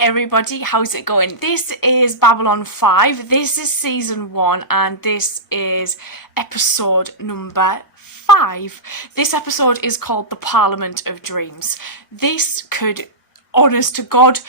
everybody, how's it going? This is Babylon 5, this is season 1 and this is episode number 5. This episode is called The Parliament of Dreams. This could, honest to God,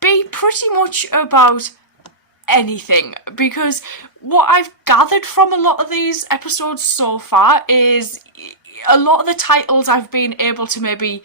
be pretty much about anything, because what I've gathered from a lot of these episodes so far is a lot of the titles I've been able to maybe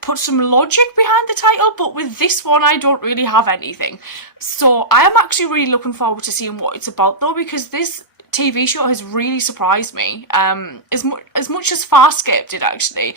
put some logic behind the title, but with this one I don't really have anything. So I am actually really looking forward to seeing what it's about though, because this TV show has really surprised me. As much as Farscape did actually,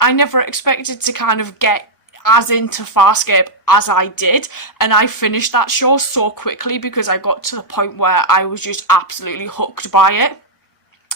I never expected to kind of get as into Farscape as I did, and I finished that show so quickly because I got to the point where I was just absolutely hooked by it.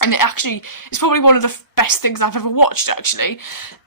And it actually is probably one of the best things I've ever watched, actually.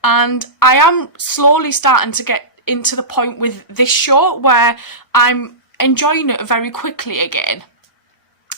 And I am slowly starting to get into the point with this show where I'm enjoying it very quickly again.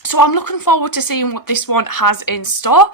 So I'm looking forward to seeing what this one has in store.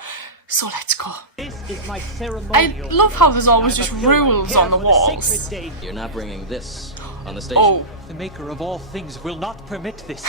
So let's go. This is my ceremonial. I love how there's always just rules on the walls. You're not bringing this on the station. Oh. The maker of all things will not permit this.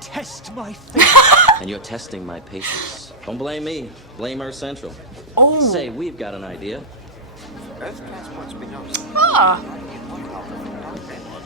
Test my faith. And you're testing my patience. Don't blame me. Blame Earth Central. Oh. Say, we've got an idea. Ah.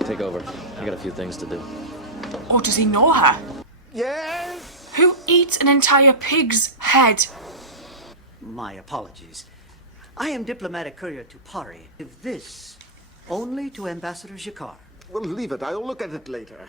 Take over. I got a few things to do. Oh, does he know her? Yes? Who eats an entire pig's head? My apologies. I am diplomatic courier to Pari. Give this only to Ambassador Jakar. Well, leave it. I'll look at it later.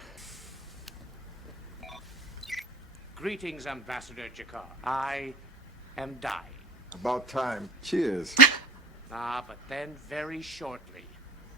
Greetings, Ambassador Jakar. I am dying. About time. Cheers. But then very shortly,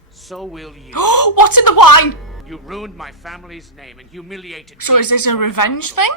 so will you. What's in the wine? You ruined my family's name and humiliated me. So is this a revenge thing?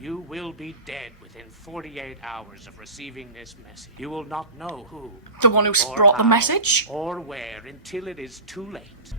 You will be dead within 48 hours of receiving this message. You will not know who. The one who or brought the how, message? or where until it is too late.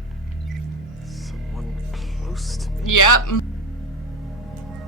Someone close to me. Yep.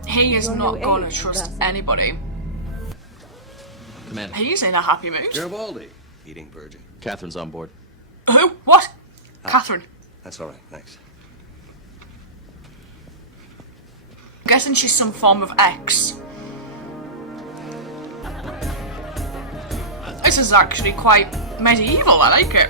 He is not gonna trust anybody. Commander. He's in a happy mood. Garibaldi, eating virgin. Catherine's on board. Who? What? Catherine. That's all right, thanks. I'm guessing she's some form of ex. This is actually quite medieval, I like it.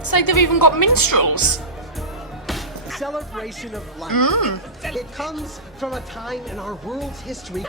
It's like they've even got minstrels. Celebration of life. It comes from a time in our world's history.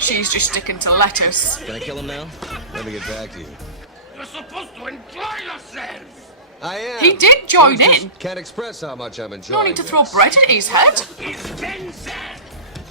She's just sticking to lettuce. Can I kill him now? Let me get back to you. You're supposed to enjoy yourself! I am. He did join I just in. Can't express how much I'm No enjoying need to throw this. bread at his head. He's been said,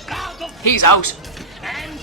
God of He's out. and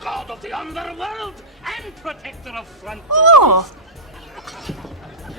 God of the underworld and protector of front doors.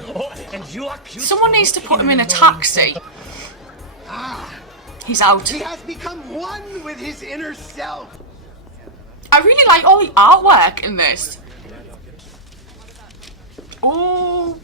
Oh. And you accuse Someone needs to put him in a taxi. He's out. He has become one with his inner self. I really like all the artwork in this. Oh.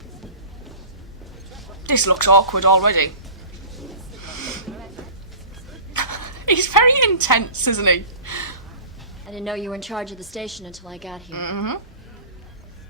This looks awkward already. He's very intense, isn't he? I didn't know you were in charge of the station until I got here. Mm-hmm.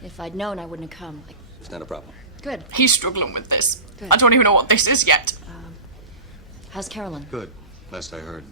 If I'd known, I wouldn't have come. It's not a problem. Good. He's struggling with this. Good. I don't even know what this is yet. How's Carolyn? Good. Last I heard.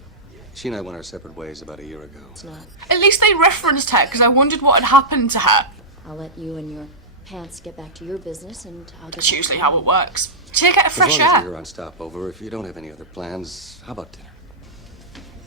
She and I went our separate ways about a year ago. It's not. At least they referenced her, because I wondered what had happened to her. I'll let you and your pants get back to your business, and I'll get That's back usually to how mine. it works. Take it a As fresh long as air. you're on stopover, if you don't have any other plans, how about dinner?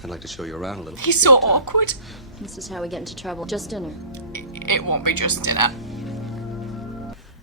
I'd like to show you around a little. He's so awkward. This is how we get into trouble. Just dinner. It won't be just dinner.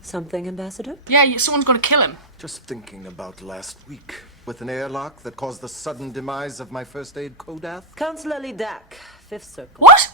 Something, Ambassador? Yeah, someone's gonna kill him. Just thinking about last week. With an airlock that caused the sudden demise of my first aid Kodath. Councillor Lidak, Fifth Circle. What?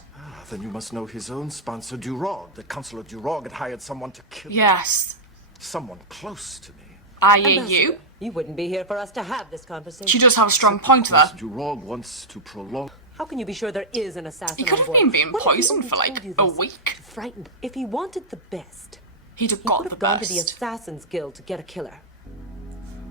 Then you must know his own sponsor, Durog. That Councillor Durog had hired someone to kill Yes. someone close to me. I hear Ambassador, you. You wouldn't be here for us to have this conversation. She does have a strong point there. Because Durog wants to prolong. How can you be sure there is an assassin He could on have board? been being What if he poisoned only for like told you a this week. to frighten? If he wanted the best, He'd have he got would the have gone to the best. Assassin's Guild to get a killer.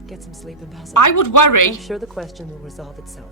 Get some sleep, Ambassador. I would worry. I'm sure the question will resolve itself.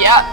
Yeah.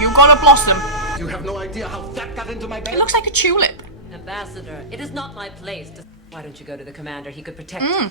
You got a blossom. You have no idea how that got into my It bed. looks like a tulip. Ambassador, it is not my place to... Why don't you go to the commander? He could protect you.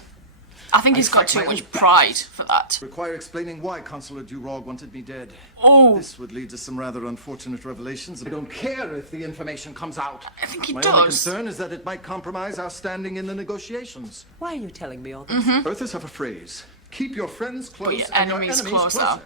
I think he's got too much pride for that. Require explaining why Consular Durog wanted me dead. Oh. This would lead to some rather unfortunate revelations. I don't care if the information comes out. I think he My does. only concern is that it might compromise our standing in the negotiations. Why are you telling me all this? Earthers have a phrase: keep your friends close your and your enemies enemies closer. closer.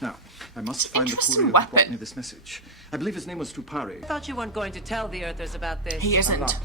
Now, I must find the interesting courier who brought weapon. me this message. I believe his name was Tupari. I thought you weren't going to tell the Earthers about this. He I'm isn't. not.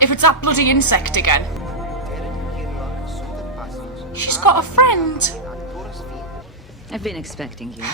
If it's that bloody insect again. She's got a friend. I've been expecting you.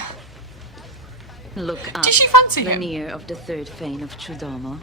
Look up. Did she fancy him? Linear of the third fane of Trudomo.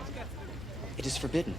It is forbidden.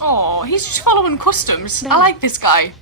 Oh, he's just following customs. I like this guy.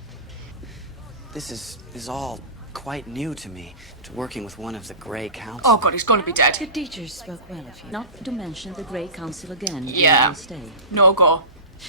This is all quite new to me, to working with one of the Grey Council. Oh god, he's going to be dead. Your teachers spoke well of you. Not to mention the Grey Council again. Yeah. during your stay. No go.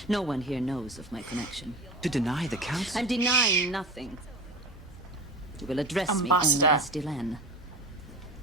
No one here knows of my connection. To deny the Council? I'm denying nothing. You will address me Ambassador. only as Dylan.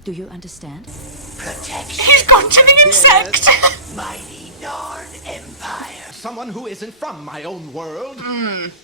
Do you understand? He's gone to the insect. Mighty Norn Empire. Someone who isn't from my own world.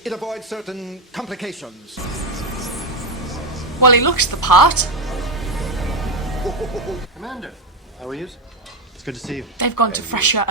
It avoids certain complications. Well, he looks the part. Commander, how are you? It's good to see you. They've gone to fresher.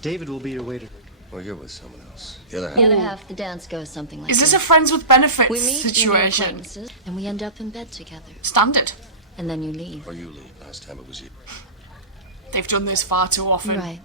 David will be your waiter. Well, you're with someone else. The other half. The other half, the dance goes something like Is this this. a friends with benefits We meet, you're situation? acquaintances, and we end up in bed together. Standard. And then you leave. Or you leave. Last time it was you. They've done this far too often. Right.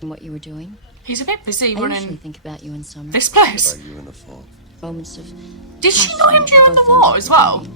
And what you were doing? He's a bit busy I usually running think about you in summer. this place. About you in the fall. Moments of Did she passion know him that during the both war ended as well?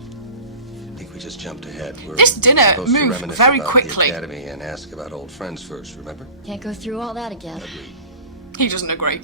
I think we just jumped ahead. We're This dinner supposed to moved reminisce very about quickly. The academy and ask about old friends first, remember? Can't go through all that again. Agreed. He doesn't agree.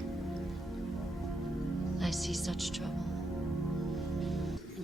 I see such trouble.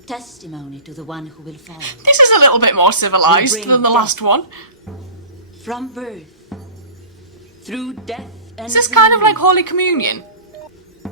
Testimony to the one who will follow. This is a little bit more civilized bring than the death. last one. From birth. Through death and Is this kind of glory. like Holy Communion?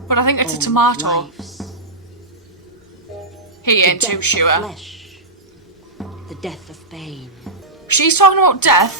But I think it's a Own tomato. lives. He The ain't death too of sure. flesh. The death of pain. She's talking about death.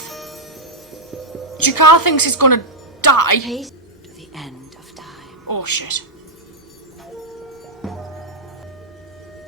Jakar thinks he's gonna die. Haste to the end of time. Oh shit.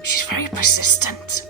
She's very persistent.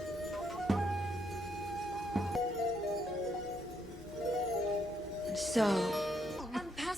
And so,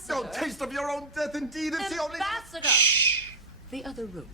No taste of your own death, indeed. It's the only... Shh. the other room.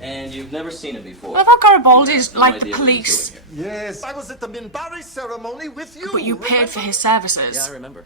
And you've never seen it before. I thought Garibaldi's No like the idea what he's police, doing here. Yes, I was at the Minbari ceremony with you. but you paid for remember? his services. Yeah, I remember.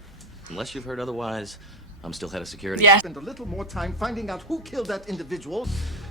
Unless you've heard otherwise, I'm still head of security. Yeah. Spend a little more time finding out who killed that individual.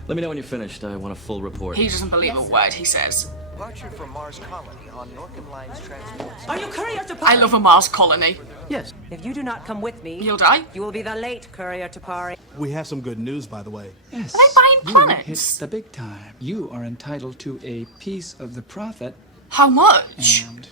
Let me know when you're finished. I want a full report. He doesn't believe a word he says. Departure from Mars Colony on Northern Line's transport. Are you courier to I Pari? love a Mars colony. Yes. If you do not come with me, You'll die. you will be the late courier to Pari. We have some good news, by the way. Yes. Are they buying planets? Hit the big time. You are entitled to a piece of the profit. How much? And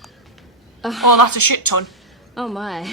Oh, that's a shit ton. Oh my.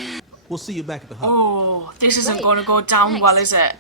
We'll see you back at the hub. Oh, this isn't Great. going to go down Thanks. well, is it?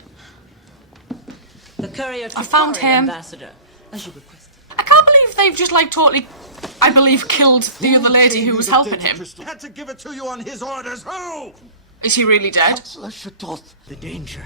The courier to I found Pari, him. Ambassador, as you requested. I can't believe they've just like totally, I believe, killed the other lady who was helping him. Had to give it to you on his orders. Who? Is he really dead? The danger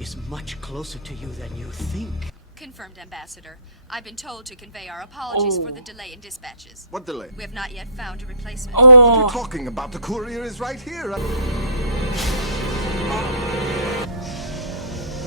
is much closer to you than you think. Confirmed, Ambassador. I've been told to convey our apologies for Oh. the delay in dispatches. What delay? We have not yet found a replacement. What are you Oh, talking about? The courier is right here.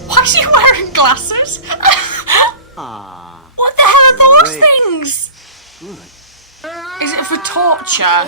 why is he wearing glasses? Ah, What the hell are those Great. things? Is it for torture?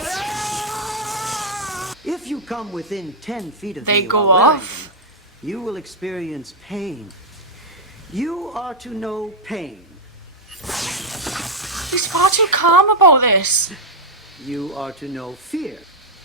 if you come within 10 feet of They me go while wearing off. them, you will experience pain. You are to know pain. He's far too calm about this. You are to know fear.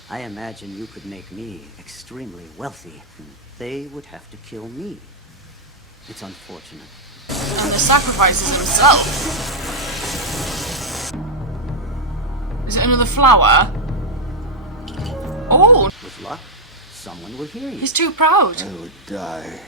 I imagine you could make me extremely wealthy. They would have to kill me. It's unfortunate. And the sacrifices himself. Is it another flower? Oh, With luck, someone will hear you. he's too proud. I would die.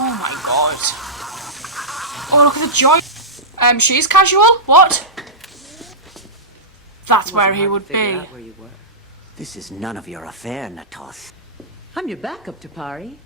Oh my god. Oh, look at the joy. She's casual? What? that's It where wasn't he hard to would figure be. out where you were. This is none of your affair, Natos. I'm your backup, Tapari.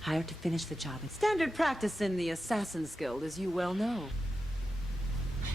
Hired to finish the job. It's standard practice in the Assassin's Guild, as you well know.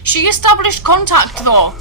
She established contact though.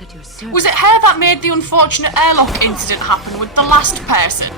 At your service. Was it her that made the unfortunate airlock incident happen with the last person?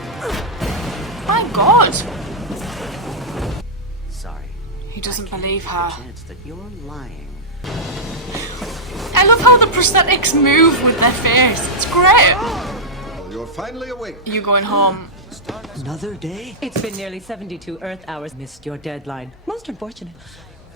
My God. Sorry. He doesn't believe her. Chance that you're lying. I love how the prosthetics move with their face. It's great. Well, you're finally awake. You going home? Another day? It's been nearly 72 Earth hours. Missed your deadline. Most unfortunate.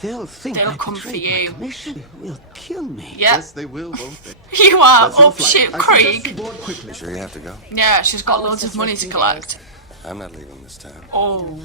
They'll think They'll I come for betrayed you. my commission. Will kill me. Yeah. Yes, they will, won't they? You are That's your up flight. shit I suggest creek. you board quickly. Sure you have to go? Yeah, she's got loads of money to collect. I'm not leaving this time. Oh.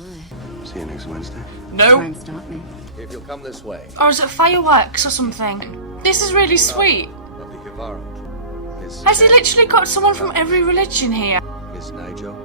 See you next Wednesday. No. Try and stop me. If you'll come this way. Or is it fireworks or something? This is really sweet. Of the Hivaro. Miss Has he Chen, literally got someone from every religion here? Miss Nigel,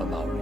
Amari.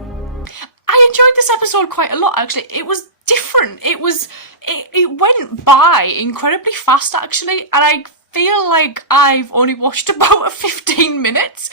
I enjoyed this episode quite a lot, actually. It was different. It went by incredibly fast, actually, and I feel like I've only watched about 15 minutes.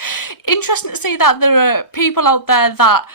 Interesting to see that there are people out there that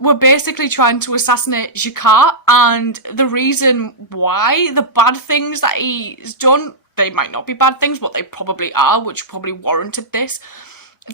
were basically trying to assassinate Jacquard, and the reason why, the bad things that he's done, they might not be bad things, but they probably are, which probably warranted this,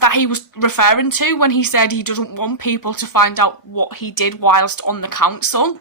that he was referring to when he said he doesn't want people to find out what he did whilst on the council.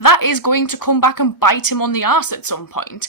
That is going to come back and bite him on the arse at some point.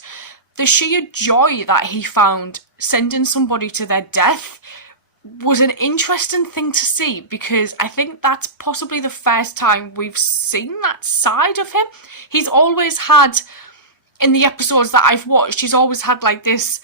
The sheer joy that he found sending somebody to their death was an interesting thing to see, because I think that's possibly the first time we've seen that side of him. He's always had, in the episodes that I've watched, he's always had like this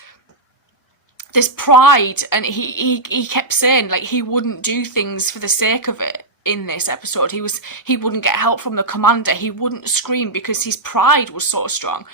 pride, and he kept saying like he wouldn't do things for the sake of it. In this episode, he wouldn't get help from the commander, he wouldn't scream because his pride was so strong.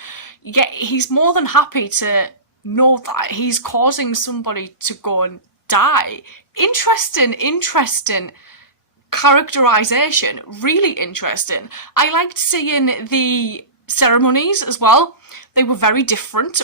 Yet he's more than happy to know that he's causing somebody to go and die. Interesting characterization, really interesting. I liked seeing the ceremonies as well. They were very different,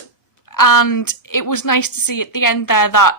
and it was nice to see at the end there that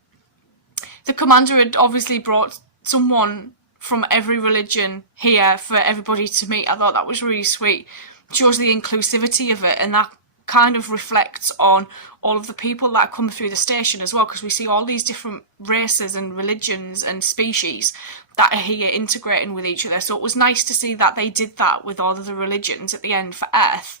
the commander had obviously brought someone from every religion here for everybody to meet. I thought that was really sweet. It shows the inclusivity of it, and that kind of reflects on all of the people that come through the station as well, because we see all these different races and religions and species that are here integrating with each other. So it was nice to see that they did that with all of the religions at the end for Earth.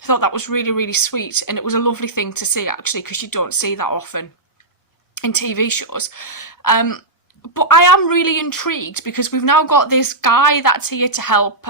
I thought that was really, really sweet, and it was a lovely thing to see, actually, because you don't see that often in TV shows. But I am really intrigued, because we've now got this guy that's here to help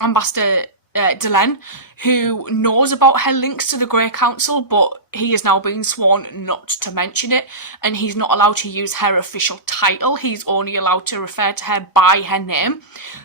Ambassador Delenn, who knows about her links to the Grey Council, but he is now being sworn not to mention it, and he's not allowed to use her official title. He's only allowed to refer to her by her name.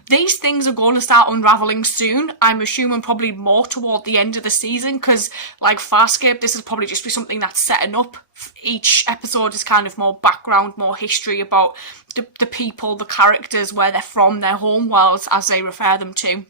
These things are going to start unravelling soon. I'm assuming probably more toward the end of the season, because like Farscape, this is probably just be something that's setting up. Each episode is kind of more background, more history about the people, the characters, where they're from, their home worlds, as they refer them to.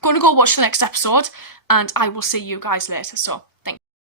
I'm going to go watch the next episode, and I will see you guys later. So